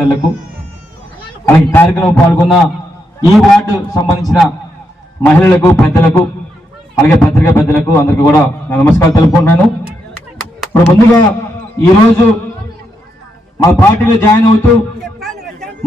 అలాగే కార్యక్రమం పాల్గొన్న ఈ వార్డు సంబంధించిన మహిళలకు పెద్దలకు అలాగే పత్రికా పెద్దలకు అందరికీ కూడా నమస్కారం తెలుపుకుంటున్నాను. ఇప్పుడు ముందుగా ఈరోజు మా పార్టీలో జాయిన్ అవుతూ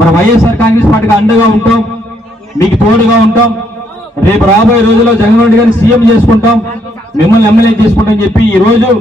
మన వైఎస్ఆర్ కాంగ్రెస్ పార్టీకి అండగా ఉంటాం, మీకు తోడుగా ఉంటాం, రేపు రాబోయే రోజుల్లో జగన్మోహన్ రెడ్డి గారిని సీఎం చేసుకుంటాం, మిమ్మల్ని ఎమ్మెల్యే చేసుకుంటాం చెప్పి ఈరోజు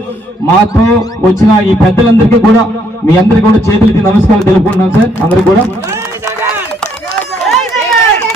మాతో వచ్చిన ఈ పెద్దలందరికీ కూడా మీ అందరికీ కూడా చేతులకి నమస్కారాలు తెలుపుకుంటున్నాం సార్. అందరికి కూడా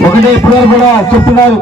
ఒకటే ఇప్పుడు కూడా చెప్తున్నారు,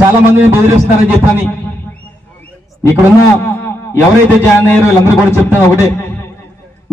చాలా మందిని బెదిరిస్తున్నారని చెప్పని. ఇక్కడున్న ఎవరైతే జాయిన్ అయ్యారో వీళ్ళందరూ కూడా చెప్తాను ఒకటే,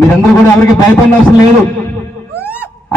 మీరందరూ కూడా ఎవరికి భయపడిన అవసరం లేదు.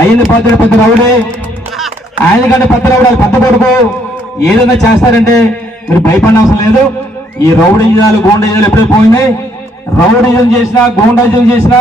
అయ్యింది పెద్ద రౌడే, ఆయన కంటే పెద్ద రౌడాలు పెద్ద కొడుకు ఏదైనా చేస్తారంటే మీరు భయపడిన అవసరం లేదు. ఈ రౌడీజాలు గోండాజాలు ఎప్పుడూ పోయినాయి. రౌడీజం చేసినా గోండాజం చేసినా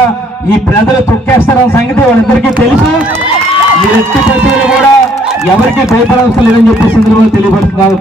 ఈ ప్రజలు తొక్కేస్తారన్న సంగతి వాళ్ళందరికీ తెలుసు. మీరు ఎట్టి ప్రజలు కూడా ఎవరికి భయపడవలసిన లేదని చెప్పి సందర్భంగా తెలియపడుతున్నారు.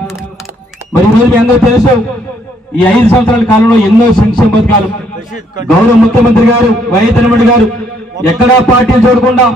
మరి ఈరోజు మీ అందరూ తెలుసు, ఈ 5 సంవత్సరాల కాలంలో ఎన్నో సంక్షేమ పథకాలు గౌరవ ముఖ్యమంత్రి గారు వైఎస్ రెడ్డి గారు ఎక్కడా పార్టీలు చూడకుండా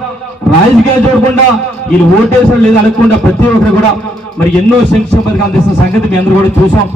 రాజకీయాలు చూడకుండా వీళ్ళు ఓటేసిన లేదు అనకుండా ప్రతి ఒక్కరు కూడా మరి ఎన్నో సంక్షేమ పథకాలు అందిస్తున్న సంగతి మీ అందరూ కూడా చూసాం.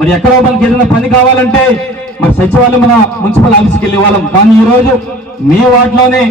మరి ఎక్కడో మనకి ఏదైనా పని కావాలంటే మరి సచివాలయం మన మున్సిపల్ ఆఫీస్కి వెళ్ళే వాళ్ళం, కానీ ఈ రోజు మీ వార్డులోనే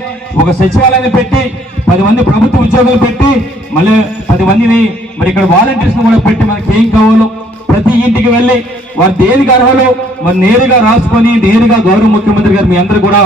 ఒక సచివాలయాన్ని పెట్టి 10 మంది ప్రభుత్వ ఉద్యోగులు పెట్టి మళ్ళీ 10 మందిని మరి ఇక్కడ వాలంటీర్స్ కూడా పెట్టి మనకి ఏం కావాలో ప్రతి ఇంటికి వెళ్ళి వారు దేనికి అర్హులు మరి నేరుగా రాసుకొని నేరుగా గౌరవ ముఖ్యమంత్రి గారు మీ అందరూ కూడా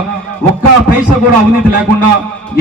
ఒక్క పైసా కూడా అవినీతి లేకుండా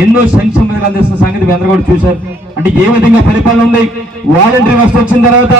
ఎన్నో సంక్షేమ పథకాలు అందిస్తున్న సంగతి మీ అందరూ కూడా చూశారు. అంటే ఏ విధంగా పరిపాలన ఉంది. వాలంటీర్ వ్యవస్థ వచ్చిన తర్వాత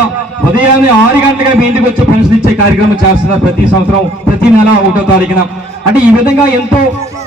ఉదయాన్నే 6 గంటలుగా మీ ఇంటికి వచ్చి పెన్షన్ ఇచ్చే కార్యక్రమం చేస్తున్నారు ప్రతి సంవత్సరం ప్రతి నెల 1వ తారీఖున. అంటే ఈ విధంగా ఎంతో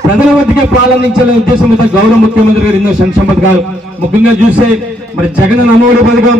ప్రజల వద్దకే ప్రారంభించే ఉద్దేశం మీద గౌరవ ముఖ్యమంత్రి గారు ఎన్నో సంక్షేమ పథకాలు ముఖ్యంగా చూస్తే మరి జగన్ అమ్మఒడి పథకం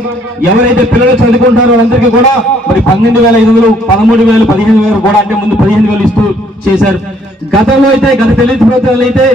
ఎవరైతే పిల్లలు చదువుకుంటారో వాళ్ళందరికీ కూడా మరి 12,500 13,000 15,000 కూడా అంటే ముందు 15,000 ఇస్తూ చేశారు. గతంలో అయితే గత తెలుగు ప్రభుత్వాలు అయితే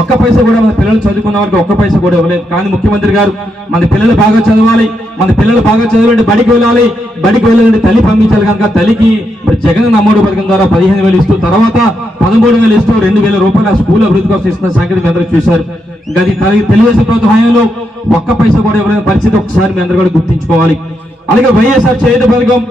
ఒక్క పైసా కూడా మన పిల్లలు చదువుకున్న వారికి ఒక్క పైసా కూడా ఇవ్వలేదు. కానీ ముఖ్యమంత్రి గారు మన పిల్లలు బాగా చదవాలి, మన పిల్లలు బాగా చదవాలంటే బడికి వెళ్ళాలి, బడికి వెళ్ళాలంటే తల్లి పంపించాలి కనుక తల్లికి మరి జగన్ అమ్మఒడి పథకం ద్వారా 15,000 ఇస్తూ తర్వాత 13,000 ఇస్తూ 2,000 రూపాయల స్కూల్ అభివృద్ధి కోసం ఇస్తున్న సంగతి మీ అందరూ చూశారు. ఇంకా తెలుగుదేశం ప్రభుత్వ హయాంలో ఒక్క పైసా కూడా ఇవ్వలేని పరిస్థితి ఒకసారి మీ అందరూ కూడా గుర్తించుకోవాలి. అలాగే వైఎస్ఆర్ చేయుత పథకం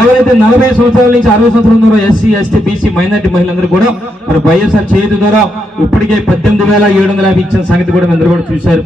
ఎవరైతే 40 సంవత్సరాల నుంచి 60 సంవత్సరాల ఉన్నారో ఎస్సీ ఎస్టీ బీసీ మైనార్టీ మహిళలందరూ కూడా మరి వైఎస్ఆర్ చేయుత ద్వారా ఇప్పటికే 18,750 ఇచ్చిన సంగతి కూడా అందరూ కూడా చూశారు.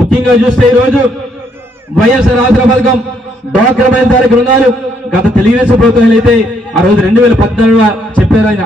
ముఖ్యంగా చూస్తే ఈ రోజు వైఎస్ఆర్ ఆసరా పథకం డ్వాక్రా మహిళలకు రుణాలు గత తెలుగుదేశం ప్రభుత్వం అయితే ఆ రోజు 2014 చెప్పారు ఆయన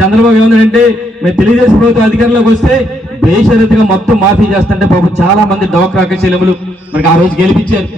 చంద్రబాబు ఏమందంటే మేము తెలుగుదేశం ప్రభుత్వం అధికారంలోకి వస్తే బేషరతుగా మొత్తం మాఫీ చేస్తుంటే పాపం చాలా మంది డ్వాక్రా చెల్లెములు మరి ఆ రోజు గెలిపించారు.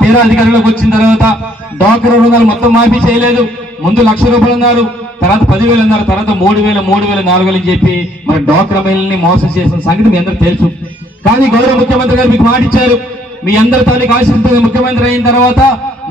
తీరా అధికారంలోకి వచ్చిన తర్వాత డ్వాక్రా రుణాలు మొత్తం మాఫీ చేయలేదు. ముందు 1,00,000 రూపాయలు అన్నారు, తర్వాత 10,000 అన్నారు, తర్వాత 3,000 3,000 4,000 అని చెప్పి మరి డ్వాక్రా మహిళల్ని మోసం చేసిన సంగతి మీ అందరూ తెలుసు. కానీ గౌరవ ముఖ్యమంత్రి గారు మీకు మాట ఇచ్చారు, మీ అందరి తాలూకు ఆశిస్తుంది ముఖ్యమంత్రి అయిన తర్వాత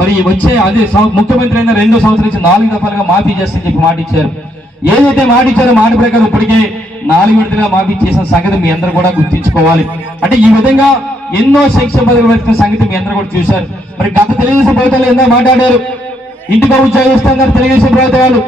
మరి వచ్చే అదే ముఖ్యమంత్రి అయిన 2 సంవత్సరాల నుంచి 4 దఫాలుగా మాఫీ చేస్తని చెప్పి మాట ఇచ్చారు. ఏదైతే మాట ఇచ్చారో మాట ప్రకారం ఇప్పటికే 4 విడతలుగా మాఫీ చేసిన సంగతి మీ అందరూ కూడా గుర్తించుకోవాలి. అంటే ఈ విధంగా ఎన్నో సంక్షేమ పథకాలు పెట్టిన సంగతి మీ అందరూ కూడా చూశారు. మరి గత తెలుగుదేశం ప్రభుత్వాలు ఎన్నో మాట్లాడారు, ఇంటికో ఉద్యోగం ఇస్తున్నారు తెలుగుదేశం ప్రభుత్వాలు.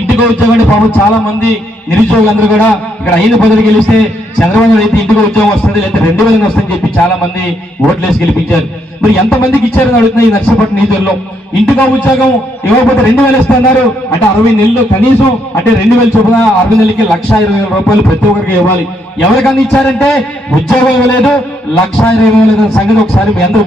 ఇంటికో ఉద్యోగం అంటే పాపం చాలా మంది నిరుద్యోగులందరూ కూడా ఇక్కడ 5 పదవులు గెలిస్తే చంద్రబాబు అయితే ఇంటికో ఉద్యోగం వస్తుంది లేదా 2,000 వస్తుందని చెప్పి చాలా మంది ఓట్లేసి గెలిపించారు. మరి ఎంతమందికి ఇచ్చారని అడుగుతున్నా ఈ నర్సీపట్నం నిధుల్లో. ఇంటికో ఉద్యోగం ఇవ్వకపోతే 2,000 ఇస్తున్నారు అంటే 60 నెలలు కనీసం అంటే 2,000 చొప్పున 60 నెలలకి 1,20,000 రూపాయలు ప్రతి ఒక్కరికి ఇవ్వాలి. ఎవరికన్నా ఇచ్చారంటే ఉద్యోగం ఇవ్వలేదు, 1,20,000 సంగతి ఒకసారి మీ అందరూ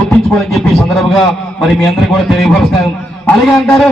గుర్తించుకోవాలని చెప్పి సందర్భంగా మరి మీ అందరూ కూడా తెలియపరుస్తాను. అలాగే అంటారు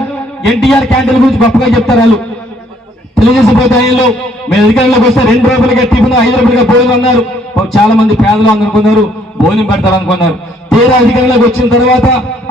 ఎన్టీఆర్ క్యాంటీన్ గురించి గొప్పగా చెప్తారు వాళ్ళు. తెలుగుదేశం ప్రభుత్వంలో మేము అధికారంలోకి వస్తే 2 రూపాయలుగా టిఫిన్ 5 రూపాయలుగా భోజనం అన్నారు. చాలా మంది పేదలు అనుకున్నారు భోజనం పెడతారు అనుకున్నారు. తీరా అధికారంలోకి వచ్చిన తర్వాత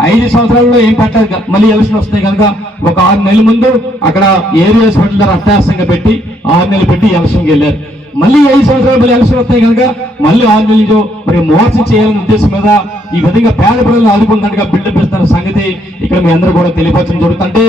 5 సంవత్సరాల్లో ఏం పెట్టారు, మళ్ళీ ఎలక్షన్ వస్తాయి కనుక ఒక 6 నెలల ముందు అక్కడ ఏరియా హాస్పిటల్ ద్వారా అత్యాసంగా పెట్టి 6 నెలలు పెట్టి ఎలక్షన్కి వెళ్ళారు. మళ్ళీ 5 సంవత్సరాలు మళ్ళీ ఎలక్షన్ వస్తాయి కనుక మళ్ళీ 6 నెలలు మరి మోసం చేయాలనే ఉద్దేశం మీద ఈ విధంగా పేద ప్రజలను ఆదుకున్నట్టుగా బిల్డప్ ఇస్తున్న సంగతి ఇక్కడ మీ అందరూ కూడా తెలియపరచడం జరుగుతుంటే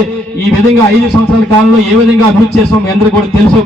ఈ విధంగా 5 సంవత్సరాల కాలంలో ఏ విధంగా అభివృద్ధి చేసాం మీ అందరూ కూడా తెలుసు.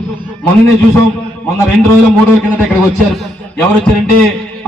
మొన్ననే చూసాం, మొన్న 2 రోజులు 3 రోజుల కిందట ఇక్కడికి వచ్చారు. ఎవరు వచ్చారంటే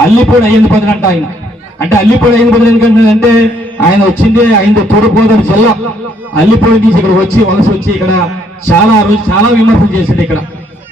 అల్లిపూడి అయ్యింది పదవి అంట ఆయన. అంటే అల్లిపూడి అయ్యింది పదవి ఎందుకంటే ఆయన వచ్చింది ఆయన తూర్పుగోదావరి జిల్లా అల్లిపూడి నుంచి ఇక్కడ వచ్చి వలస వచ్చి ఇక్కడ చాలా విమర్శలు చేసింది. ఇక్కడ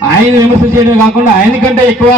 ఆయన విమర్శ చేయడం కాకుండా ఆయనకంటే ఎక్కువ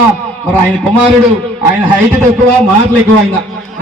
మరి ఆయన కుమారుడు, ఆయన హైట్ ఎక్కువ, మాటలు ఎక్కువ,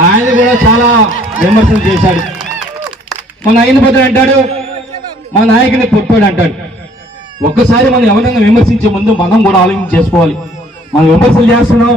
ఆయన కూడా చాలా విమర్శలు చేశాడు. మన ఆయన బదులు అంటాడు మా నాయకుని పొట్టాడు అంటాడు. ఒక్కసారి మనం ఎవరైనా విమర్శించే ముందు మనం కూడా ఆలోచన చేసుకోవాలి. మనం విమర్శలు చేస్తున్నాం,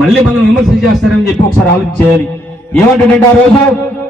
మళ్ళీ మనం విమర్శలు చేస్తారని చెప్పి ఒకసారి ఆలోచన చేయాలి. ఏమంటాడంటే ఆ రోజు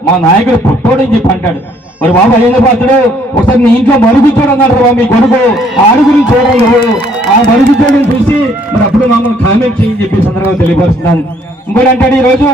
మా నాయకుడు పొట్టోడు అని చెప్పి అంటాడు. మరి బాబు అయ్యేందుకు అతడు ఒకసారి నీ ఇంట్లో మరుగుచోడు అన్నాడు రా మీ కొడుకు, ఆరుగురిని చూడాలి నువ్వు, ఆ మరుగుచోడుని చూసి మరి అప్పుడు మమ్మల్ని కామెంట్ చేయని చెప్పి సందర్భంగా తెలియపరుస్తున్నాను. ఇంకోటి అంటాడు ఈరోజు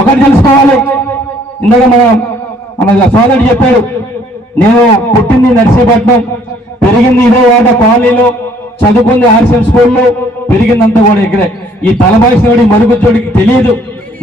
ఒకటి తెలుసుకోవాలి. ఇందాక మన సోదరుడు చెప్పాడు, నేను పుట్టింది నర్సీపట్నం, పెరిగింది ఇదే వాడ కాలనీలో, చదువుకుంది ఆర్సీఎం స్కూల్లో, పెరిగిందంతా కూడా ఇక్కడే. ఈ తలబాసినోడి మరుగుచోడికి తెలియదు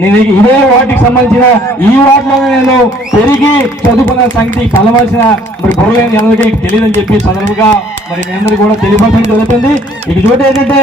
నేను ఇదే వాటికి సంబంధించిన ఈ వాటిలోనే నేను పెరిగి చదువుకున్న సంగతి కలవాల్సిన మరి గొడవలేని ఎవరికి తెలియదని చెప్పి సందర్భంగా మరి మీ అందరూ కూడా తెలియపరచడం జరుగుతుంది. ఇక చోటు ఏంటంటే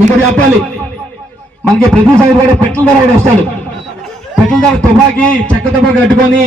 మీకు చెప్పాలి, మనకి ప్రతి సంగతి పెట్టల ధర వస్తాడు. పెట్టల ధర తుపాకి చెక్క తుపాకి కట్టుకొని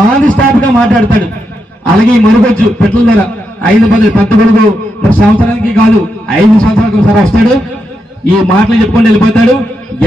నాన్ స్టాప్ గా మాట్లాడతాడు. అలాగే ఈ మరుగొచ్చు పెట్టల ధర 5 పెద్ద కొడుకు మరి సంవత్సరానికి కాదు 5 సంవత్సరాలకు ఒకసారి వస్తాడు. ఈ మాటలు చెప్పుకొని వెళ్ళిపోతాడు.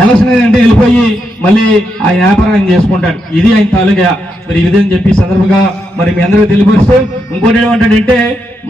ఎలక్షన్ అంటే వెళ్ళిపోయి మళ్ళీ ఆ వ్యాపారం ఆయన చేసుకుంటాడు. ఇది ఆయన తాలూకా మరి ఇది అని చెప్పి సందర్భంగా మరి మీ అందరికీ తెలియపరుస్తూ ఇంకోటి ఏమంటాడంటే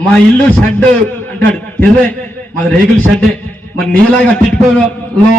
మా ఇల్లు షెడ్ అంటాడు. నిజమే, మాది రేగుల షెడ్డే. మరి నీలాగా టిట్కోలో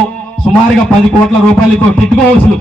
సుమారుగా 10 కోట్ల రూపాయలతో టిట్కో హౌస్లు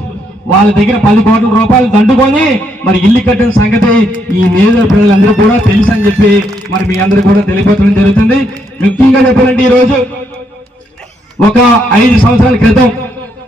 వాళ్ళ దగ్గర 10 కోట్ల రూపాయలు దండుకొని మరి ఇల్లు కట్టిన సంగతి ఈ నియోజక ప్రజలందరూ కూడా తెలుసు అని చెప్పి మరి మీ అందరూ కూడా తెలియపరచడం జరుగుతుంది. ముఖ్యంగా చెప్పాలంటే ఈ రోజు ఒక 5 సంవత్సరాల క్రితం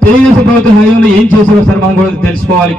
తెలుగుదేశం ప్రభుత్వ హయాంలో ఏం చేశారో సార్ మనం కూడా తెలుసుకోవాలి.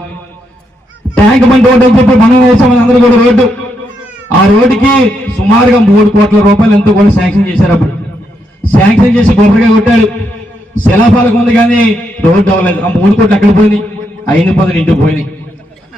ట్యాంక్ బండ్ రోడ్డు అని చెప్పి మనం వేసాం అందరూ కూడా రోడ్డు. ఆ రోడ్డుకి సుమారుగా 3 కోట్ల రూపాయలు ఎంతో కూడా శాంక్షన్ చేశారు. అప్పుడు శాంక్షన్ చేసి గొప్పగా కొట్టాడు. శిలాఫాలకు ఉంది కానీ రోడ్డు అవ్వలేదు. ఆ 3 కోట్లు ఎక్కడ పోయినాయి? 5 పదులు ఇంటికి పోయినాయి.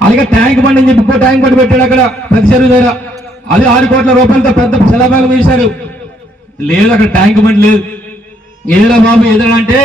అలాగే ట్యాంక్ బండ్ అని చెప్పి ట్యాంక్ బండ్ పెట్టాడు అక్కడ ప్రతి చెరువు దగ్గర. అది 6 కోట్ల రూపాయలతో పెద్ద శిలాఫాలు వేశారు. లేదు, అక్కడ ట్యాంక్ బండ్ లేదు. ఏదైనా బాబు ఏదైనా అంటే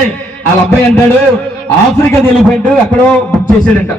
వాళ్ళ అబ్బాయి అంటాడు ఆఫ్రికా ఎలిఫెంట్ ఎక్కడో బుక్ చేశాడంట.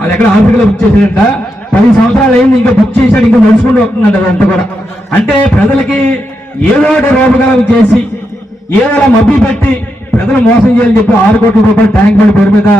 అది ఎక్కడ ఆఫ్రికాలో బుక్ చేశాడంట. 10 సంవత్సరాలు అయింది, ఇంకా బుక్ చేశాడు, ఇంకా నడుచుకుంటూ వస్తున్నాడు అదంతా కూడా. అంటే ప్రజలకి ఏదో రూపకలం చేసి ఏదో మబ్బి పెట్టి ప్రజలు మోసం చేయాలని చెప్పి 6 కోట్ల రూపాయలు ట్యాంక్ బండ్ పేరు మీద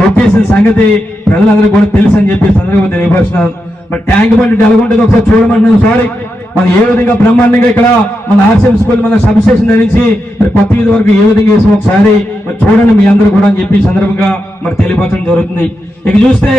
నొక్కేసిన సంగతి ప్రజలందరూ కూడా తెలుసు అని చెప్పి సందర్భంగా తెలియపరుస్తున్నాను. మరి ట్యాంక్ బండ్ ఎలాగుంటుంది ఒకసారి చూడమంటున్నాను. సారీ, మనం ఏ విధంగా బ్రహ్మాండంగా ఇక్కడ మన ఆర్సీఎం స్కూల్ మన సబ్ స్టేషన్ నుంచి మరి కొత్త వీధి వరకు ఏ విధంగా వేసాం ఒకసారి మరి చూడండి మీ అందరూ కూడా అని చెప్పి సందర్భంగా మరి తెలియపరచడం జరుగుతుంది. ఇక చూస్తే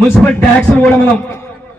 మున్సిపల్ ట్యాక్సులు కూడా మనం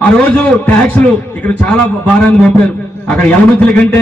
ఆ రోజు ట్యాక్సులు ఇక్కడ చాలా భారాన్ని పంపారు. అక్కడ ఎలమంతుల కంటే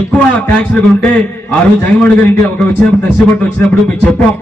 ఎక్కువ ట్యాక్సులు ఉంటే ఆ రోజు జగన్మోహన్ గారి ఇంటి ఒక వచ్చినప్పుడు నర్సీపట్నం వచ్చినప్పుడు మీకు చెప్పాం,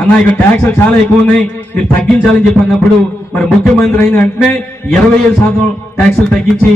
అన్న ఇక్కడ ట్యాక్సులు చాలా ఎక్కువ ఉన్నాయి, మీరు తగ్గించాలని చెప్పి అన్నప్పుడు మరి ముఖ్యమంత్రి అయిన వెంటనే 25% ట్యాక్సులు తగ్గించి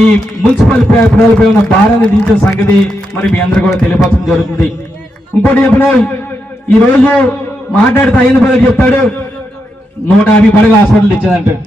ఈ మున్సిపల్ ప్రజలపై ఉన్న భారాన్ని దించిన సంగతి మరి మీ అందరూ కూడా తెలియపరచడం జరుగుతుంది. ఇంకోటి చెప్పిన ఈ రోజు మాట్లాడితే అయిన పదవి చెప్తాడు 150 పడగల హాస్పిటల్ ఇచ్చాదంటాడు.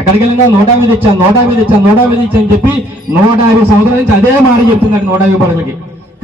ఎక్కడికి వెళ్ళినా 150 ఇచ్చాను 150 ఇచ్చాను 150 ఇచ్చాను చెప్పి 150 సంవత్సరాల నుంచి అదే మాట చెప్తున్నాడు 150 పడగలకి.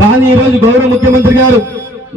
కానీ ఈ రోజు గౌరవ ముఖ్యమంత్రి గారు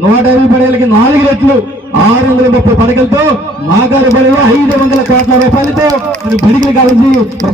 150 పడగలకి 4 రెట్లు 630 పడగలతో మాగారి బడిలో 500 కోట్ల రూపాయలతో మరి బడికి కలిసి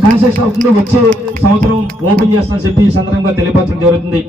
కన్స్ట్రక్షన్ అవుతుంది, వచ్చే సంవత్సరం ఓపెన్ చేస్తానని చెప్పి ఈ సందర్భంగా తెలియపరచడం జరుగుతుంది.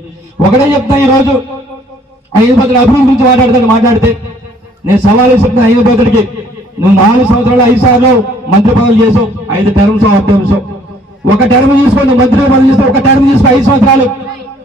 ఒకటే చెప్తా, ఈ రోజు 5 పదుల అభివృద్ధి గురించి మాట్లాడితే నేను సవాల్ చెప్తున్నా 5 పదుడికి నువ్వు 4 సంవత్సరాలు 5 సార్లు మంత్రి పదవులు చేసావు, 5 టర్మ్స్ 6 టర్మ్స్. ఒక టర్మ్ తీసుకొని మంత్రి పదవులు చేస్తావు, ఒక టర్మ్ తీసుకో 5 సంవత్సరాలు.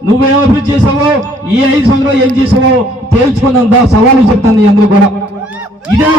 నువ్వేం అభివృద్ధి చేసావో ఈ 5 సంవత్సరాలు ఏం చేసావో తేల్చుకున్నంత సవాలు చెప్తాను అందరూ కూడా. ఇదే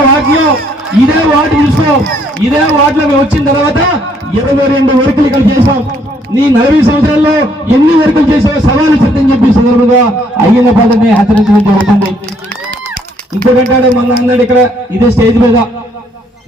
వాటి చూసుకో, ఇదే వాటిలో మేము వచ్చిన తర్వాత 22 వర్కులు ఇక్కడ చేసాం. నీ 40 సంవత్సరాల్లో ఎన్ని వర్కులు చేసావో సవాలు చెప్తాని చెప్పి సందర్భంగా అయిన పదవిని హెచ్చరించడం జరుగుతుంది. ఇంకోటంటాడు మన అన్నాడు ఇక్కడ ఇదే స్టేజ్ మీద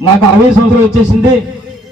నాకు 60 సంవత్సరాలు వచ్చేసింది,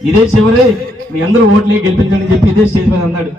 ఇదే చివరి, మీ అందరూ ఓట్లే గెలిపించండి చెప్పి ఇదే స్టేజ్ మీద అన్నాడు.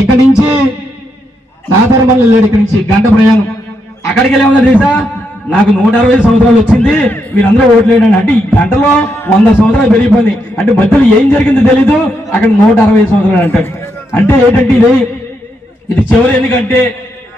ఇక్కడి నుంచి నాదరమల్లి వెళ్ళాడు, ఇక్కడి నుంచి గంట ప్రయాణం. అక్కడికి వెళ్ళామన్నా తెలుసా, నాకు 160 సంవత్సరాలు వచ్చింది, మీరందరూ ఓట్లేయండి అంటే ఈ గంటలో 100 సంవత్సరాలు పెరిగిపోయింది. అంటే మధ్యలో ఏం జరిగిందో తెలీదు, అక్కడ 160 సంవత్సరాలు అంటాడు. అంటే ఏంటంటే ఇది చివరి ఎందుకంటే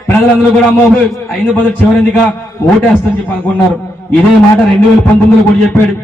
ప్రజలందరూ కూడా అమ్మ 5 పదవి చివరి ఎందుక ఓటేస్తామని చెప్పి అనుకున్నారు. ఇదే మాట 2019లో కూడా చెప్పాడు.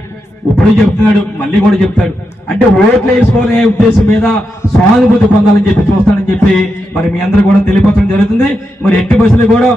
ఇప్పుడు చెప్తున్నాడు, మళ్ళీ కూడా చెప్తాడు. అంటే ఓట్లు వేసుకోవాలనే ఉద్దేశం మీద సానుభూతి పొందాలని చెప్పి చూస్తానని చెప్పి మరి మీ అందరూ కూడా తెలియపరచడం జరుగుతుంది. మరి ఎట్టి బస్సులు కూడా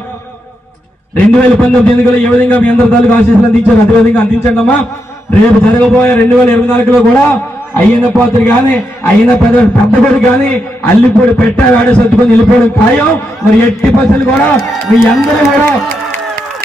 2019 ఎన్నికలు ఏ విధంగా మీ అందరి తాలూకు ఆశీస్సులు అందించారు అదేవిధంగా అందించండి అమ్మా. రేపు జరగబోయే 2024లో కూడా అయ్యన్న పాత్ర కానీ అయ్యన్న పెద్దపడి కానీ అల్లిపూడి పెట్టాడే సర్దుకొని వెళ్ళిపోవడం ఖాయం. మరి ఎట్టి బస్సులు కూడా మీ అందరూ కూడా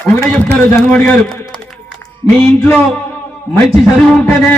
ఒకటే చెప్తారు, జగన్మోహన్ గారు మీ ఇంట్లో మంచి జరిగి ఉంటేనే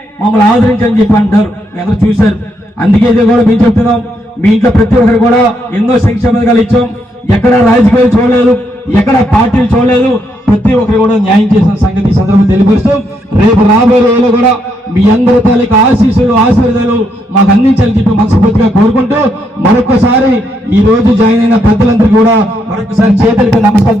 మమ్మల్ని ఆదరించని చెప్పి అంటారు. మీ అందరూ చూశారు. అందుకే కూడా మేము చెప్తున్నాం, మీ ఇంట్లో ప్రతి ఒక్కరు కూడా ఎన్నో సంక్షేమ పథకాలు ఇచ్చాం. ఎక్కడ రాజకీయాలు చూడలేదు, ఎక్కడ పార్టీలు చూడలేదు, ప్రతి ఒక్కరు కూడా న్యాయం చేసిన సంగతి సందర్భం తెలియపరుస్తూ రేపు రాబోయే రోజుల్లో కూడా మీ అందరి తాలూకు ఆశీర్వాదాలు మాకు అందించాలని చెప్పి మనస్ఫూర్తిగా కోరుకుంటూ మరొకసారి ఈ రోజు జాయిన్ అయిన పెద్దలందరికీ కూడా మరొకసారి చేతులకి నమస్కారం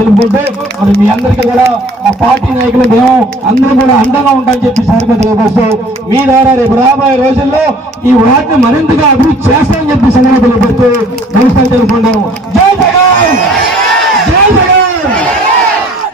తెలుపుకుంటూ మరి మీ అందరికీ కూడా మా పార్టీ నాయకులు మేము అందరూ కూడా అందంగా ఉంటామని చెప్పి సారిగా తెలియపరుస్తూ మీ ద్వారా రేపు రాబోయే రోజుల్లో ఈ వాటిని మరింతగా అభివృద్ధి చేస్తామని చెప్పి సందర్భం తెలియపరుస్తూ నమస్కారం తెలుపుకుంటాము. జై జగన్, జై జగన్.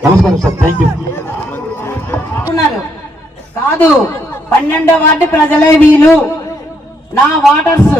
నమస్కారం సార్, థ్యాంక్ యూ. కాదు 12వ వార్డు ప్రజలే వీలు నా వాటర్స్.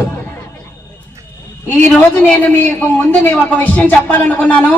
ఈ రోజు నేను మీకు ముందు ఒక విషయం చెప్పాలనుకున్నాను.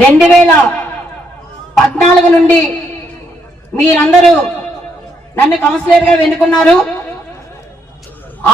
2014 నుండి మీరందరూ నన్ను కౌన్సిలర్ గా ఎన్నుకున్నారు.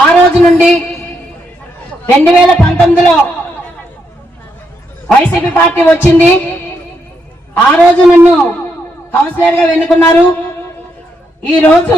ఆ రోజు నుండి 2019లో వైసీపీ పార్టీ వచ్చింది. ఆ రోజు నన్ను కౌన్సిలర్ గా ఎన్నుకున్నారు. ఈ రోజు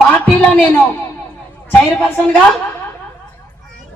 పార్టీలో నేను చైర్పర్సన్ గా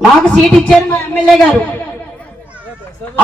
నాకు సీట్ ఇచ్చారు మా ఎమ్మెల్యే గారు.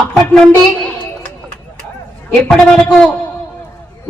అప్పటి నుండి ఇప్పటి వరకు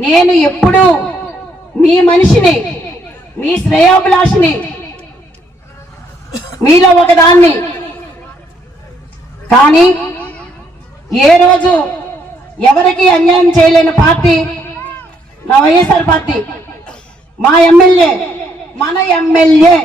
నేను ఎప్పుడూ మీ మనిషిని, మీ శ్రేయోభిలాషిని, మీలో ఒకదాన్ని. కానీ ఏ రోజు ఎవరికి అన్యాయం చేయలేని పార్టీ నా వైఎస్ఆర్ పార్టీ. మా ఎమ్మెల్యే, మన ఎమ్మెల్యే.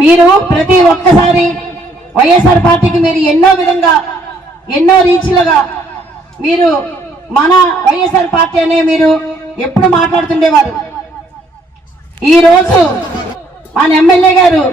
మీరు ప్రతి ఒక్కసారి వైఎస్ఆర్ పార్టీకి మీరు ఎన్నో విధంగా ఎన్నో రీచ్లుగా మీరు మన వైఎస్ఆర్ పార్టీ అనే మీరు ఎప్పుడు మాట్లాడుతుండేవారు. ఈ రోజు మన ఎమ్మెల్యే గారు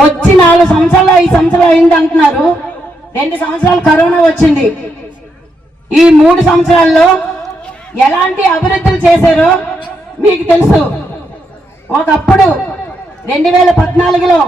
వచ్చి 4 సంవత్సరాలు 5 సంవత్సరాలు అయింది అంటున్నారు. 2 సంవత్సరాలు కరోనా వచ్చింది. ఈ 3 సంవత్సరాల్లో ఎలాంటి అభివృద్ధులు చేశారో మీకు తెలుసు. ఒకప్పుడు 2014లో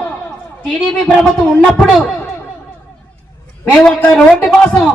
టీడీపీ ప్రభుత్వం ఉన్నప్పుడు మేము ఒక రోడ్డు కోసం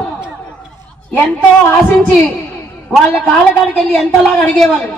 ఎంతో ఆశించి వాళ్ళ కాళ్ళకాడికి వెళ్ళి ఎంతోలాగా అడిగేవాళ్ళు.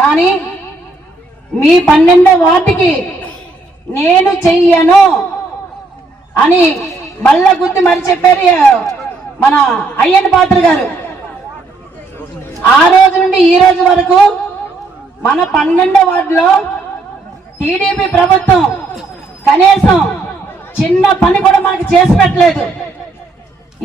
కానీ మీ 12వ వార్డుకి నేను చెయ్యను అని బల్ల గుద్ది మరి చెప్పారు మన అయ్యన్న పాత్ర గారు. ఆ రోజు నుండి ఈ రోజు వరకు మన 12వ వార్డులో టీడీపీ ప్రభుత్వం కనీసం చిన్న పని కూడా మనకు చేసి పెట్టలేదు.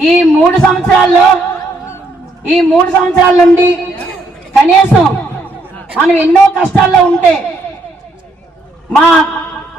ఈ 3 సంవత్సరాల నుండి కనీసం మనం ఎన్నో కష్టాల్లో ఉంటే మా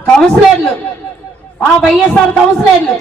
కౌన్సిలర్లు, మా వైఎస్ఆర్ కౌన్సిలర్లు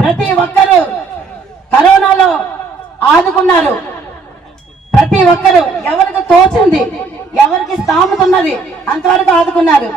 ప్రతి ఒక్కరూ కరోనాలో ఆదుకున్నారు. ప్రతి ఒక్కరూ ఎవరికి తోచింది, ఎవరికి స్థామతున్నది అంతవరకు ఆదుకున్నారు.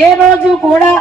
ఏ రోజు కూడా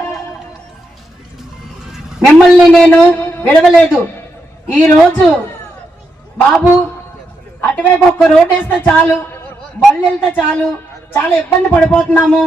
మిమ్మల్ని నేను విడవలేదు. ఈ రోజు బాబు అటువైపు ఒక్క రోడ్డు వేస్తే చాలు, బళ్ళు వెళ్తే చాలు, చాలా ఇబ్బంది పడిపోతున్నాము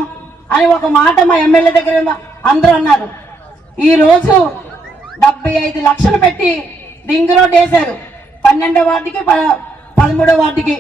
అని ఒక మాట మా ఎమ్మెల్యే దగ్గర అందరూ అన్నారు. ఈ రోజు 75 లక్షలు పెట్టి రింగ్ రోడ్ వేశారు 12వ వార్డుకి 13వ వార్డుకి.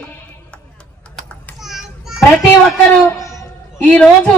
ప్రతి ఒక్కరూ ఈ రోజు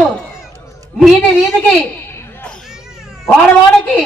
వీధికి వాడవాడకి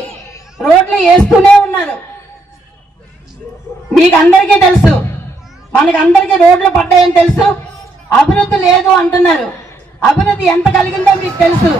రోడ్లు వేస్తూనే ఉన్నారు. మీకు అందరికీ తెలుసు, మనకి అందరికీ రోడ్లు పడ్డాయని తెలుసు. అభివృద్ధి లేదు అంటున్నారు. అభివృద్ధి ఎంత కలిగిందో మీకు తెలుసు.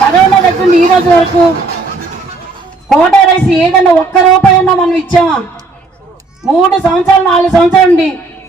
కరోనా దగ్గర ఈ రోజు వరకు కోటా రైస్ ఏదన్నా ఒక్క రూపాయన్నా మనం ఇచ్చామా? 3 సంవత్సరాలు 4 సంవత్సరాల నుండి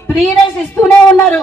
ఫ్రీ రైస్ ఇస్తూనే ఉన్నారు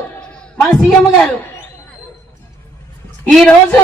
మన సీఎం గారు. ఈ రోజు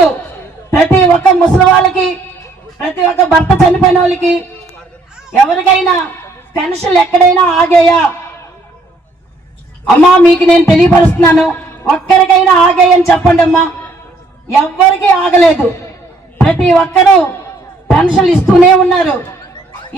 ప్రతి ఒక్క ముసలి వాళ్ళకి, ప్రతి ఒక్క భర్త చనిపోయిన వాళ్ళకి ఎవరికైనా పెన్షన్లు ఎక్కడైనా ఆగాయా? అమ్మా మీకు నేను తెలియపరుస్తున్నాను, ఒక్కరికైనా ఆగాయని చెప్పండి అమ్మా. ఎవ్వరికీ ఆగలేదు. ప్రతి ఒక్కరూ పెన్షన్లు ఇస్తూనే ఉన్నారు.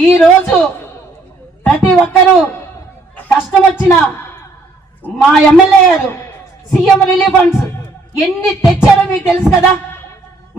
ఈ రోజు ప్రతి ఒక్కరూ కష్టం వచ్చిన మా ఎమ్మెల్యే గారు సీఎం రిలీఫ్ ఫండ్స్ ఎన్ని తెచ్చారో మీకు తెలుసు కదా.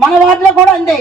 మన వార్డులో కూడా అందే.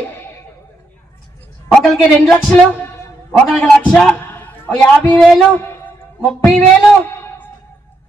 ఒకరికి 2 లక్షలు, ఒకరికి 1,00,000, 50,000, 30,000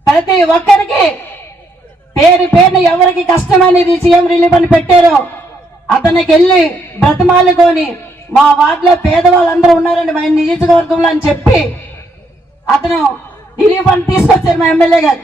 ప్రతి ఒక్కరికి పేరు పేరున ఎవరికి కష్టమనేది సీఎం రిలీఫ్ అని పెట్టారో అతనికి వెళ్ళి బ్రతమాలుకొని మా వార్డులో పేదవాళ్ళందరూ ఉన్నారండి మా నియోజకవర్గంలో అని చెప్పి అతను రిలీఫ్ ఫండ్ తీసుకొచ్చారు మా ఎమ్మెల్యే గారు.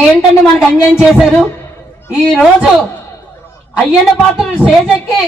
ఏంటండి మనకు అన్యాయం చేశారు. ఈ రోజు అయ్యన్న పాత్రుడు స్టేజ్ ఎక్కి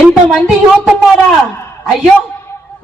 ఎంతమంది యూత్ ఉన్నారా, అయ్యో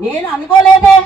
నేను అనుకోలేదే,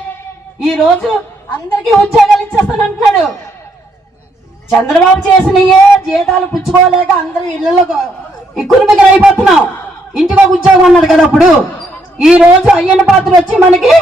ఈ రోజు అందరికీ ఉద్యోగాలు ఇచ్చేస్తానంటున్నాడు. చంద్రబాబు చేసినయే జీతాలు పుచ్చుకోలేక అందరూ ఇళ్లలో ఇక్కురు దగ్గర అయిపోతున్నాం. ఇంటికి ఒక ఉద్యోగం ఉన్నాడు కదా. అప్పుడు ఈ రోజు అయ్యన్న పాత్ర వచ్చి మనకి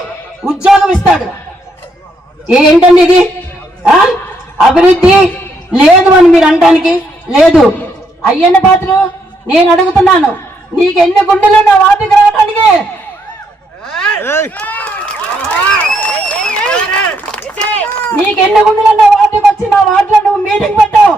ఉద్యోగం ఇస్తాడు. ఏంటండి ఇది? అభివృద్ధి లేదు అని మీరు అనడానికి లేదు. అయ్యన్న పాత్ర నేను అడుగుతున్నాను, నీకు ఎన్ని గుండెలు నా వార్డుకి రావడానికి? నీకెన్ని గుండెలు నా వార్డుకి వచ్చి నా వార్డులో నువ్వు మీటింగ్ పెట్టావు.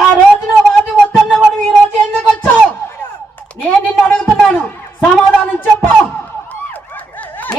ఆ రోజు నా వార్డు వద్దన్నా కూడా ఈ రోజు ఎందుకు వచ్చావు? నేను నిన్ను అడుగుతున్నాను, సమాధానం చెప్పు.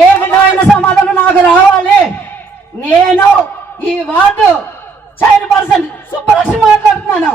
ఏ విధమైన సమాధానం నాకు రావాలి. నేను ఈ వార్డు చైర్పర్సన్ సుబ్బలక్ష్మి మాట్లాడుతున్నాను.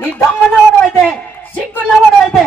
నీ దమ్మున్నవాడు అయితే, సిగ్గున్నవాడు అయితే,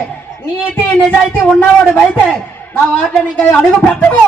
నీతి నిజాయితీ ఉన్నవాడు అయితే నా వార్డులో నీకు అడుగు పెట్టవు.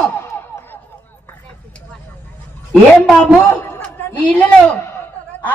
ఏం బాబు ఈ ఇల్లులు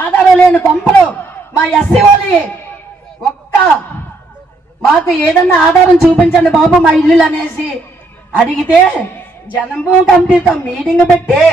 ఆధారం లేని కొంపలు మా ఎస్సీ వాళ్ళు మాకు ఏదన్నా ఆధారం చూపించండి బాబు మా ఇల్లులు అనేసి అడిగితే జనంభూమి కమిటీతో మీటింగ్ పెట్టి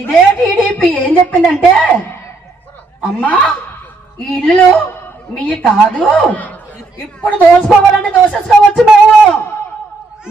ఇదే టీడీపీ ఏం చెప్పిందంటే, అమ్మా ఈ ఇల్లు మీ కాదు, ఇప్పుడు దోసుకోవాలంటే దోసేసుకోవచ్చు, మేము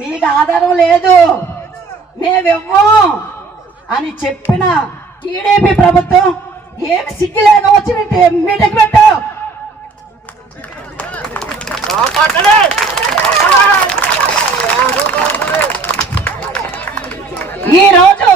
మీకు ఆధారం లేదు, మేమివ్వం అని చెప్పిన టీడీపీ ప్రభుత్వం ఏమి సిగ్గు లేక వచ్చినట్టు మీటింగ్ పెట్టావు. ఈ రోజు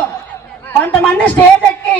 కొంతమంది స్టేజ్ ఎక్కి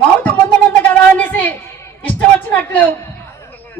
మౌత్ ముందునుంది కదా అనేసి ఇష్టం వచ్చినట్లు,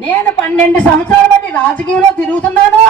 నేను 12 సంవత్సరాల బట్టి రాజకీయంలో తిరుగుతున్నాను.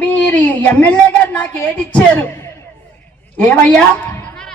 మీరు ఎమ్మెల్యే గారు నాకు ఏటిచ్చారు? ఏమయ్యా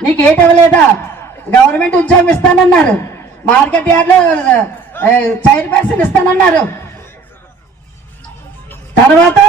నీకు ఏటి ఇవ్వలేదా? గవర్నమెంట్ ఉద్యోగం ఇస్తానన్నారు, మార్కెట్ యార్డ్లో చైర్పర్సన్ ఇస్తానన్నారు, తర్వాత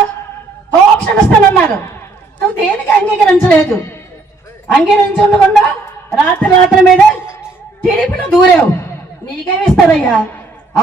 ఆప్షన్ ఇస్తానన్నారు. నువ్వు దేనికి అంగీకరించలేదు. అంగీకరించకుండా రాత్రి మీద టీడీపీలో దూరావు. నీకేమి ఇస్తారయ్యా?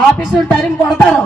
ఆఫీసులు తరిమి కొడతారు.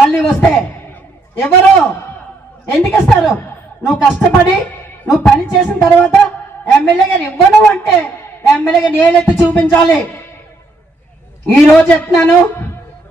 మళ్ళీ వస్తే ఎవరు ఎందుకు ఇస్తారు? నువ్వు కష్టపడి నువ్వు పని చేసిన తర్వాత ఎమ్మెల్యే గారు ఇవ్వను అంటే ఎమ్మెల్యే గారు నేలెత్తి చూపించాలి. ఈ రోజు చెప్తున్నాను,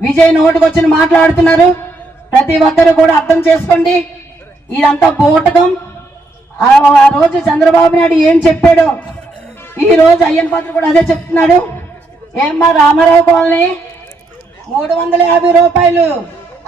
విజయ్ నోటుకు వచ్చి మాట్లాడుతున్నారు. ప్రతి ఒక్కరు కూడా అర్థం చేసుకోండి, ఇదంతా బోటకం. ఆ రోజు చంద్రబాబు నాయుడు ఏం చెప్పాడో ఈ రోజు అయ్యన్న పాత్ర కూడా అదే చెప్తున్నాడు. ఏమ్మా రామారావు కాలనీ 350 రూపాయలు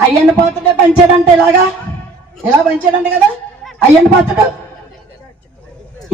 అయ్యన్న పాత్రుడే పంచాడంటే ఇలా పంచాడంటే కదా అయ్యన్న పాత్రుడు.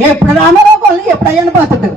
ఎప్పుడు రామారావు కాలనీ, ఎప్పుడు అయ్యన్న పాత్రుడు?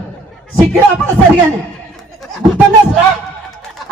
సిగ్గు రాపడ సరిగానే గుర్తుందా? అసలు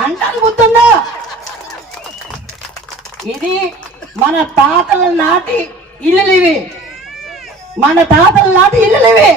అంటాను గుర్తుందా? ఇది మన తాతల నాటి ఇల్లులు ఇవి, మన తాతల నాటి ఇల్లులు ఇవి,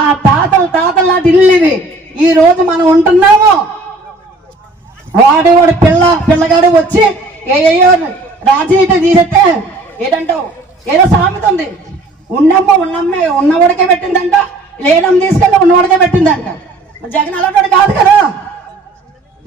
ఆ తాతల నాటి ఇల్లు ఇవి. ఈ రోజు మనం ఉంటున్నాము. వాడు పిల్లగాడు వచ్చి ఏయో రాజనీతి తీసేస్తే ఏదంటావు? ఏదో సామెత ఉంది, ఉన్నమ్మే ఉన్నవాడికే పెట్టిందంట, లేనమ్మ తీసుకెళ్ళి ఉన్నవాడికే పెట్టిందంట. జగన్ అలాంటి కాదు కదా.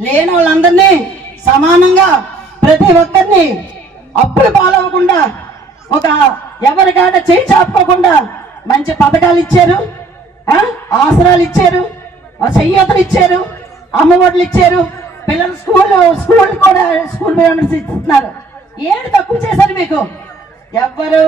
లేని వాళ్ళందరినీ సమానంగా ప్రతి ఒక్కరిని అప్పులు పాలవకుండా, ఒక ఎవరికాడ చేయి చాపుకోకుండా మంచి పథకాలు ఇచ్చారు, ఆసరాలు ఇచ్చారు, చెయ్యతలు ఇచ్చారు, అమ్మఒడులు ఇచ్చారు, పిల్లలు స్కూల్ కూడా స్కూల్ పేమెంట్స్ ఇస్తున్నారు. ఏది తక్కువ చేశారు మీకు? ఎవ్వరు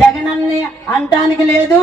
జగనన్ని అంటానికి లేదు.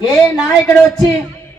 ఏ నాయకుడు వచ్చి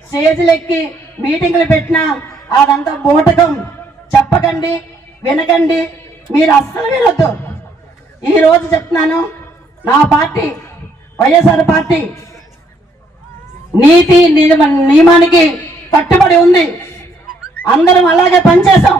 స్టేజ్లెక్కి మీటింగ్లు పెట్టినా అదంతా బూటకం. చెప్పకండి, వినకండి, మీరు అస్సలు వినొద్దు. ఈరోజు చెప్తున్నాను, నా పార్టీ వైఎస్ఆర్ పార్టీ నీతి నియమానికి కట్టుబడి ఉంది. అందరం అలాగే పనిచేసాం,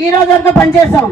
ఈ రోజు వరకు పనిచేసాం.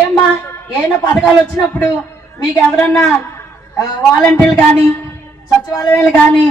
ఏమ్మా ఏమైనా పథకాలు వచ్చినప్పుడు మీకు ఎవరన్నా వాలంటీర్లు కానీ సచివాలయాలు కానీ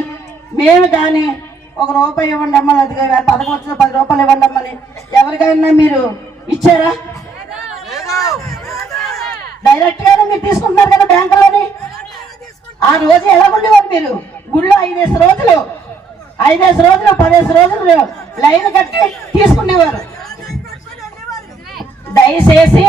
మేము కానీ ₹1 ఇవ్వండి అమ్మ, అది పథకం వచ్చిన ₹10 ఇవ్వండి అమ్మని ఎవరికైనా మీరు ఇచ్చారా? డైరెక్ట్ గానే మీరు తీసుకుంటున్నారు కదా బ్యాంకులోని. ఆ రోజు ఎలా ఉండేవారు మీరు? గుళ్ళో 5 రోజులు 10 రోజులు లైన్ కట్టి తీసుకునేవారు. దయచేసి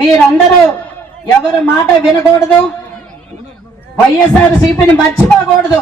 మీరందరూ ఎవరి మాట వినకూడదు, వైఎస్ఆర్ సిపిని మర్చిపోకూడదు.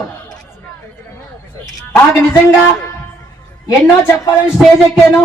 నాకు నిజంగా ఎన్నో చెప్పాలని స్టేజ్ ఎక్కాను,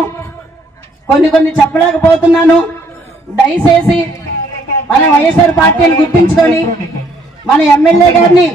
కొన్ని చెప్పలేకపోతున్నాను. దయచేసి మన వైఎస్ఆర్ పార్టీని గుర్తించుకొని మన ఎమ్మెల్యే గారిని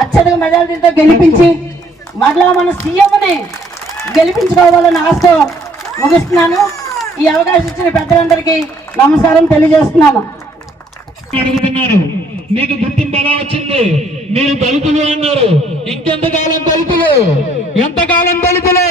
అత్యధిక మెజారిటీతో గెలిపించి మరలా మన సీఎంని గెలిపించుకోవాలని ఆశతో ముగిస్తున్నాను. ఈ అవకాశం ఇచ్చిన పెద్దలందరికీ నమస్కారం తెలియజేస్తున్నాను. మీకు గుర్తింపు ఎలా వచ్చింది? మీరు దళితులు అన్నారు. ఇంకెంతకాలం దళితులు? ఎంతకాలం దళితులు?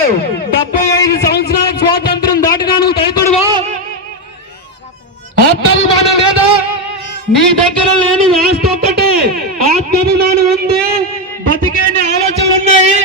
75 సంవత్సరాల స్వాతంత్రం దాటినా నువ్వు దళితుడువా? ఆత్మాభిమానం లేదా? నీ దగ్గర లేని ఆస్తి ఒక్కటే, ఆత్మాభిమానం ఉంది, బతికేని ఆలోచనలు ఉన్నాయి,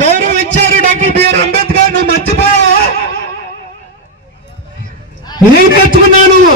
గౌరవం ఇచ్చారు డాక్టర్ బిఆర్ అంబేద్కర్. నువ్వు మర్చిపోయావా? ఏం తెచ్చుకున్నావు నువ్వు?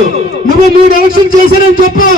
3 ఎలక్షన్ చేశానని చెప్పు.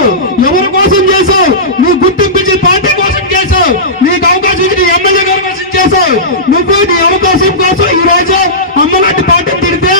ఎవరి కోసం చేశావు? నువ్వు గుర్తింపించి పార్టీ కోసం చేశావు. నీకు అవకాశం ఇచ్చి ఎమ్మెల్యే గారి కోసం చేశావు. నువ్వు నీ అవకాశం కోసం ఈ రోజు అమ్మలాంటి పార్టీ తిడితే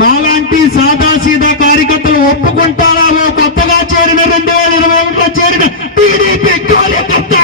నాలాంటి సాదాసీదా కార్యకర్తలు ఒప్పుకుంటారా? కొత్తగా చేరిన 2021లో చేరిన టీడీపీ కార్యకర్త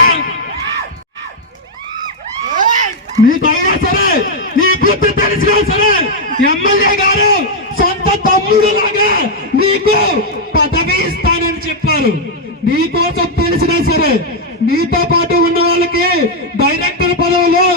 నీకైనా సరే, నీ బుద్ధి తెలిసినా సరే, ఎమ్మెల్యే గారు సొంత తమ్ముడు లాగా నీకు పదవి ఇస్తానని చెప్పారు. నీకోసం తెలిసినా సరే, నీతో పాటు ఉన్న వాళ్ళకి డైరెక్టర్ పదవులు,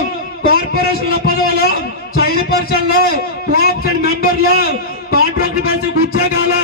కార్పొరేషన్ల పదవులు, చైర్పర్సన్లు, కోఆప్షన్ మెంబర్లు, కాంట్రాక్ట్ బేసిక్ ఉద్యోగాలు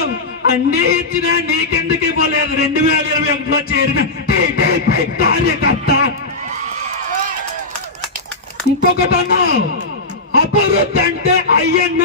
అన్ని ఇచ్చినా నీకెందుకు ఇవ్వలేదు? 2021లో చేరిన టీడీపీ కార్యకర్త. ఇంకొకటి అన్నా, అభివృద్ధి అంటే అయ్యన్న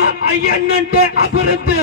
అంటే అభివృద్ధి.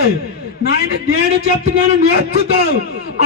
నేను చెప్తున్నాను, నేర్చుకో.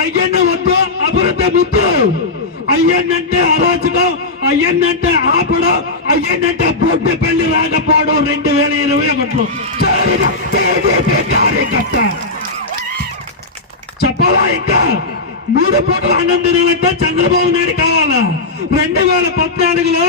అయ్యన్న వద్దు, అభివృద్ధి ముద్దు. అయ్యన్నంటే అరాచకం, అయ్యన్నంటే ఆపడం, అయ్యన్నంటే బొడ్డు పెళ్లి రాకపోవడం. 2021లో చేరిన టీడీపీ కార్యకర్త. చెప్పాలా? ఇంకా 3 పూటలు అన్నం తినాలంటే చంద్రబాబు నాయుడు కావాలా? 2014లో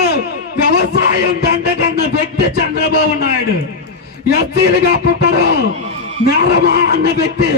వ్యవసాయం దండకన్న వ్యక్తి చంద్రబాబు నాయుడు. ఎస్సీలుగా పుట్టరు, నేరమా అన్న వ్యక్తి.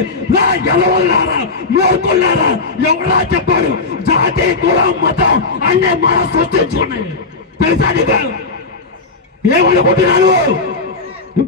ఎలవల్లారా, మూర్ఖుల్లారా, ఎవరా చెప్పాడు? జాతి, కులం, మతం అన్నీ మనం సృష్టించుకున్నాయి. తెలుసా నీకు? ఏమనుకుంటున్నాను?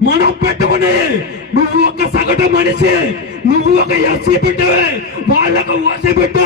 మనం పెట్టుకుని నువ్వు ఒక సగటు మనిషి, నువ్వు ఒక ఎస్సీ బిడ్డవే, వాళ్ళకు ఓసీ బిడ్డ,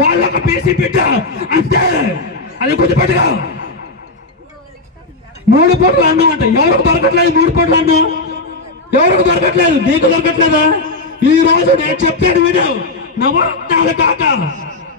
వాళ్ళకు బీసీ బిడ్డ అంతే. అది గుర్తుపెట్టుగా. 3 పూటలు అన్నం అంటే ఎవరికి దొరకట్లేదు? 3 పూటలు అన్నం ఎవరికి దొరకట్లేదు? నీకు దొరకట్లేదా? ఈ రోజు నేను చెప్పాను విను. నవరత్నాలు కాక,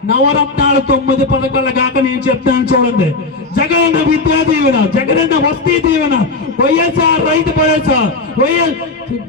నవరత్నాలు 9 పథకాలు కాక నేను చెప్తాను చూడండి. జగనన్న విద్యా దీవెన, జగనన్న వస్తీ దీవెన, వైఎస్ఆర్ రైతు భరోసా,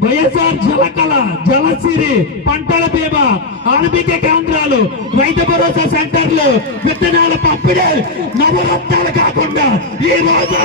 వైఎస్ఆర్ జలకళ, జలసిరి, పంటల బీమా, ఆర్బిక కేంద్రాలు, రైతు భరోసా సెంటర్లు, విత్తనాల పంపిణీ. నవరత్నాలు కాకుండా ఈ రోజు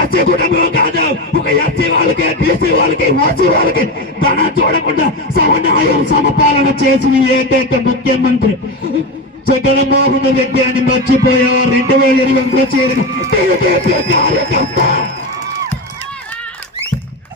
ఎస్సీ కుటుంబం కాదు, ఒక ఎస్సీ వాళ్ళకి, బీసీ వాళ్ళకి, ఓసీ వాళ్ళకి ధన చూడకుండా సమన్వయం, సమపాలన చేసిన ఏకైక ముఖ్యమంత్రి జగన్మోహన్ రెడ్డి అని మర్చిపోయావా? 2021లో చేరిన టీడీపీ కార్యకర్త.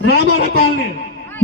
రామారావు కాలనీ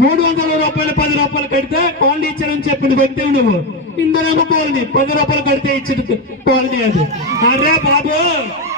300 రూపాయలు 10 రూపాయలు కడితే కాలనీ ఇచ్చారని చెప్పిన వ్యక్తి నువ్వు. ఇందరేమో కాలనీ 10 రూపాయలు కడితే ఇచ్చిన కాలనీ అది. అరే బాబు,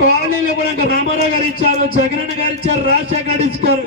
కాలనీలు కూడా రామారావు గారు ఇచ్చారు, జగనన్న గారు ఇచ్చారు, రాజశేఖర్ గారు ఇచ్చారు.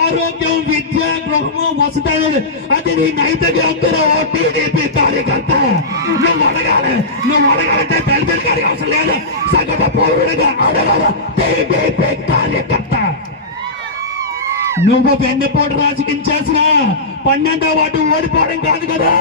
ఆరోగ్యం, విద్య, గృహము, వసతి అనేది అది నీ నైతిక హక్కురా. టీడీపీ కార్యకర్త నువ్వు అడగాలంటే దళితుల గారి అవసరం లేదు, సగటు పౌరుడిగా అడగాల. టీడీపీ కార్యకర్త నువ్వు వెన్నెపోటు రాజకీయం చేసిన 12వ వార్డు ఓడిపోవడం కాదు కదా,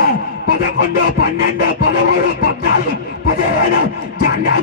11, 12, 13, 14, 15 జెండా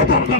కోసం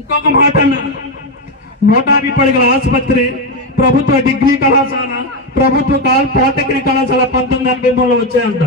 ఇంకొక మాట అన్నా, 150 పడగల ఆసుపత్రి, ప్రభుత్వ డిగ్రీ కళాశాల, ప్రభుత్వ పాలిటెక్నిక్ కళాశాల 1983లో వచ్చాయంట.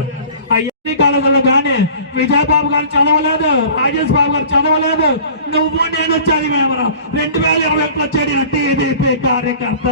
అయ్యీ కళాశాల కానీ విజయబాబు గారు చదవలేదు, రాజేష్ బాబు గారు చదవలేదు, నువ్వు నేను చదివేమరా. 2021 వచ్చాడు టీడీపీ కార్యకర్త.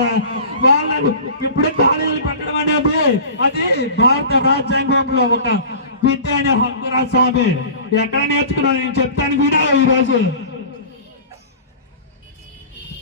వాళ్ళకు ఇప్పుడు కాలేజీలు పెట్టడం అనేది అది భారత రాజ్యాంగంలో ఒక విద్య అనే హక్కురా స్వామి. ఎక్కడ నేర్చుకున్నాను నేను చెప్తాను కూడా. ఈ రోజు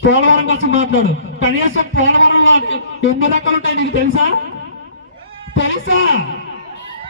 పోలవరం కోసం మాట్లాడు. కనీసం పోలవరంలో ఎన్ని రకాలు ఉంటాయి నీకు తెలుసా?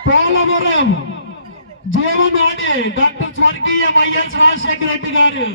పోలవరం జీవనాడి డాక్టర్ స్వర్గీయ వైఎస్ రాజశేఖర రెడ్డి గారు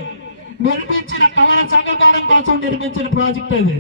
నిర్మించిన కళల సంఘకారం కోసం నిర్మించిన ప్రాజెక్ట్ అది.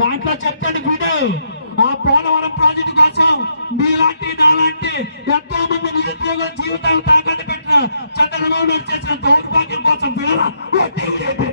దాంట్లో చెప్తాను వీడు. ఆ పోలవరం ప్రాజెక్టు కోసం మీలాంటి నాలాంటి ఎంతో మంది నిరుద్యోగ జీవితాలు తాకట్టు పెట్టిన చంద్రబాబు నాయుడు చేసిన దౌర్భాగ్యం కోసం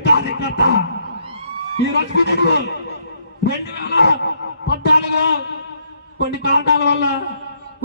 కార్యకర్త ఈ రోజు 2014 కొన్ని కారణాల వల్ల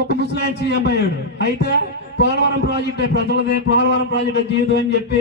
ఒక ముస్లిం సీఎం అయ్యాడు. అయితే పోలవరం ప్రాజెక్టు ప్రజలదే, పోలవరం ప్రాజెక్టు జీవితం అని చెప్పి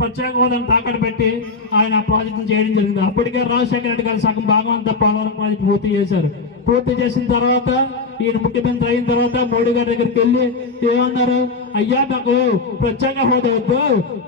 ప్రత్యేక హోదాను తాకట్టు పెట్టి ఆయన ఆ ప్రాజెక్టును చేయడం జరిగింది. అప్పటికే రాజశేఖర రెడ్డి గారు సగం భాగం అంతా పోలవరం ప్రాజెక్టు పూర్తి చేశారు. పూర్తి చేసిన తర్వాత ఈయన ముఖ్యమంత్రి అయిన తర్వాత మోడీ గారి దగ్గరికి వెళ్ళి ఏమన్నారు, అయ్యా నాకు ప్రత్యేక హోదా వద్దు,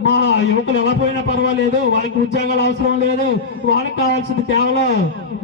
మా యువకులు ఎలా పోయినా పర్వాలేదు, వాళ్ళకి ఉద్యోగాలు అవసరం లేదు, వాళ్ళకి కావాల్సింది కేవలం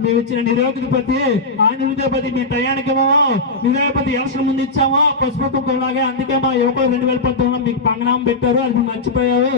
మేము ఇచ్చిన నిరుద్యోగపతి, ఆ నిరుద్యోగపతి మీ టయానికి ఇవ్వము, నిరుద్యోగపతి ఎలక్షన్ ముందు ఇచ్చాము పసుపు కుంకుమలాగే, అందుకే మా యువకులు 2019 మీకు పంగనామం పెట్టారు, అది మర్చిపోయారు.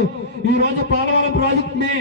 ఈ రోజు పోలవరం ప్రాజెక్ట్ ని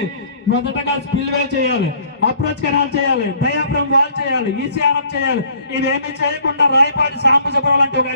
మొదటగా స్పిల్వే చేయాలి, అప్రోచ్ కెనాల్ చేయాలి, దయాపురం వాల్ చేయాలి, ఈసీఆర్ఎం చేయాలి. ఇవేమీ చేయకుండా రాయపాటి సాంబశివరావు లాంటి ఒక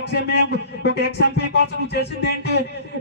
ఎక్స్ఎంపీ కోసం నువ్వు చేసింది ఏంటి?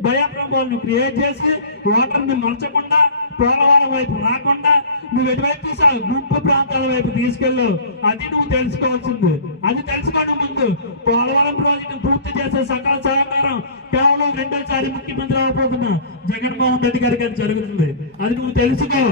దయాపురం వాల్ ను క్రియేట్ చేసి వాటర్ని మలచకుండా, పోలవరం వైపు రాకుండా నువ్వు ఎటువైపు చూసావు, గుంపు ప్రాంతాల వైపు తీసుకెళ్ళు. అది నువ్వు తెలుసుకోవాల్సింది. అది తెలుసుకోవడం ముందు పోలవరం ప్రాజెక్టు పూర్తి చేసే సకల సహకారం కేవలం రెండోసారి ముఖ్యమంత్రి అవబోతున్న జగన్మోహన్ రెడ్డి గారికి అది జరుగుతుంది. అది నువ్వు తెలుసుకో.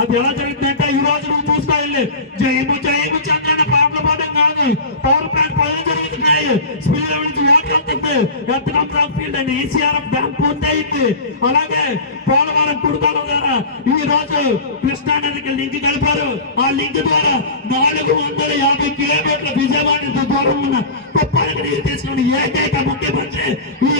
అది ఎలా జరుగుతుందంటే ఈ రోజు నువ్వు చూసుకోవాలి. జయము జయము చంద్రన్న పాటలు పాడడం కాదు, పవర్ ప్లాంట్ పనులు జరుగుతున్నాయి, స్పిల్ నుంచి వాటర్ వెళ్తుంది, ఎత్తడం ఫీల్డ్ అని ఈసీఆర్ఎఫ్ డ్యామ్ పూర్తి అయింది. అలాగే పోలవరం కుడుకాల ద్వారా ఈ రోజు కృష్ణా నదికి లింక్ కలిపారు. ఆ లింక్ ద్వారా 450 కిలోమీటర్ల విజయవాడ దూరం ఉన్న కుప్పాలకు నీరు తీసుకుని ఏకైక ముఖ్యమంత్రి ఈ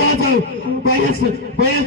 రోజు వైఎస్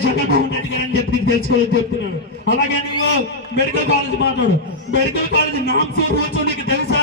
జగన్మోహన్ రెడ్డి గారు అని చెప్పి తెలుసుకోవాలని చెప్తున్నాడు. అలాగే నువ్వు మెడికల్ కాలేజ్ మాట్లాడు. మెడికల్ కాలేజ్ నామ్స్ రూల్స్ నీకు తెలుసా?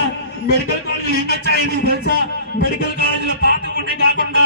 మెడికల్ కాలేజీలు ఎన్ని వచ్చాయి నీకు తెలుసా? మెడికల్ కాలేజీలో పాత ఉండే కాకుండా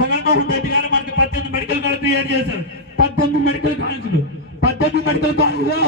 జగన్మోహన్ రెడ్డి గారు మనకి 18 మెడికల్ కాలేజ్ క్రియేట్ చేశారు. 18 మెడికల్ కాలేజీలు. 18 మెడికల్ కాలేజీలో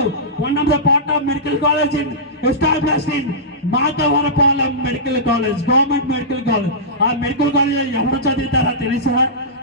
one of the part of medical college in established in Madhavarapalem medical college, government medical college. ఆ మెడికల్ కాలేజ్ ఎవరు చదువుతారా తెలుసా?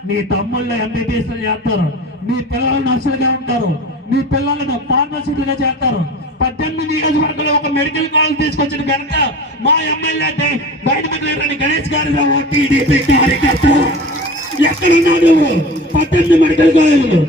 నీ తమ్ముళ్ళ ఎంబీబీఎస్ చేస్తారు, నీ పిల్లలు నర్సులుగా ఉంటారు, నీ పిల్లలను ఫార్మసిస్టులుగా చేస్తారు. 18 నియోజకవర్గంలో ఒక మెడికల్ కాలేజ్ తీసుకొచ్చిన కనుక మా ఎమ్మెల్యే బయట గణేష్ గారిలో టీడీపీ కార్యకర్త ఎక్కడున్నావు నువ్వు? 18 మెడికల్ కాలేజీలు,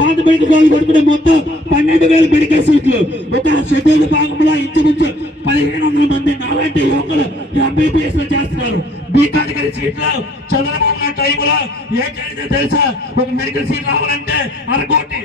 పాత మెడికల్ కాలేజ్ కొడుకునే మొత్తం 12,000 మెడికల్ సీట్లు. ఒక షెడ్యూల్ భాగంలో ఇంచుమించు 1,500 మంది నాలాంటి యువకులు ఎంబీబీఎస్ లో చేస్తున్నారు. బీ కేటగిరీ సీట్లు చంద్రబాబు నాయుడు టైంలో ఏం జరిగిందో తెలుసా? ఒక మెడికల్ సీట్ రావాలంటే కోటి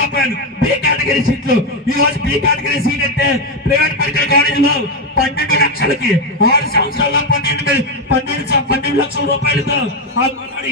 రూపాయలు బీ కేటగిరీ సీట్లు. ఈ రోజు బీ కేటగిరీ సీట్ అంటే ప్రైవేట్ మెడికల్ కాలేజీలో 12 లక్షలకి 6 సంవత్సరాల్లో 12 లక్షల రూపాయలతో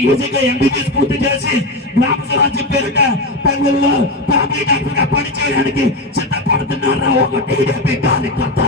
ఈజీగా ఎంబీబీఎస్ పూర్తి చేసి గ్రామ స్వరాజ్యం పేరుట పల్లెల్లో ఫ్యామిలీ డాక్టర్ గా పనిచేయడానికి సిద్ధపడుతున్నారా ఒక టీడీపీ కార్యకర్త.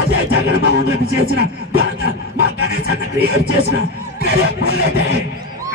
అదే జగన్మోహన్ రెడ్డి చేసిన ఘనత, మా గణేష్ అన్న క్రియేట్ చేసిన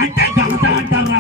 అంటే ఘనత అంటారా?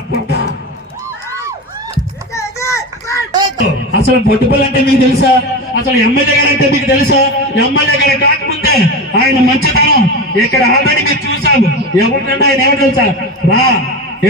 అసలు పొట్టుపల్లి అంటే మీకు తెలుసా? అసలు ఎమ్మెల్యే గారు అంటే మీకు తెలుసా? ఎమ్మెల్యే గారు కాకముందే ఆయన మంచితనం ఇక్కడ ఆల్రెడీ మీరు చూసాము. ఎవరికన్నా ఆయన ఎవరు తెలుసా? రా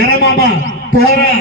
ఎరమామ పోరా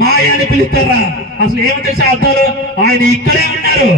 మాయ అని పిలుస్తారా? అసలు ఏమి తెలుసా అర్థాలు? ఆయన ఇక్కడే ఉన్నారు,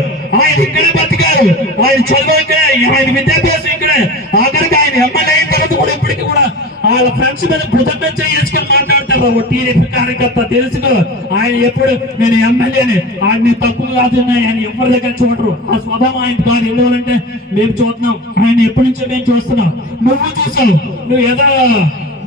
ఆయన ఇక్కడే బతికారు, ఆయన చదువు ఇక్కడే, ఆయన విద్యాభ్యాసం ఇక్కడే. ఆఖరికి ఆయన ఎమ్మెల్యే అయిన తర్వాత కూడా ఇప్పటికీ కూడా వాళ్ళ ఫ్రెండ్స్ మీద భుజం మీద చేసుకొని మాట్లాడతారు. కాదు, ఒక టీడీపీ కార్యకర్త తెలుసుకో. ఆయన ఎప్పుడు నేను ఎమ్మెల్యేని ఆయన తక్కువ కాదు, ఆయన ఎవరి దగ్గర చూడరు. ఆ స్వభావం ఆయన కాదు. ఎందువల్లంటే మేము చూస్తున్నాం, ఆయన ఎప్పటి నుంచో మేము చూస్తున్నాం. నువ్వు చూసావు, నువ్వు ఏదో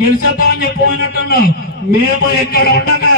గెలిచేద్దామని చెప్పినట్టున్నావు. మేము ఎక్కడ ఉండగా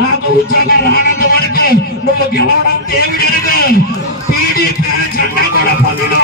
నాకు ఉద్యోగం రానంత వరకు నువ్వు గెలవడం దేవుడు ఎరుగు. టీడీపీ జెండా కూడా పొందిన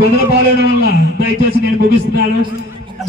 వెదలపాలైన వల్ల దయచేసి నేను ముగిస్తున్నాను.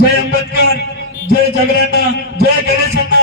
జై అంబేద్కర్, జై జగనన్న, జై గణేష్ అన్న,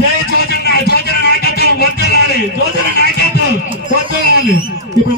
జై జోజన్న. జోజన నాయకత్వం వద్దలాలి, జోజన నాయకత్వం వద్దలాలి. ఇప్పుడు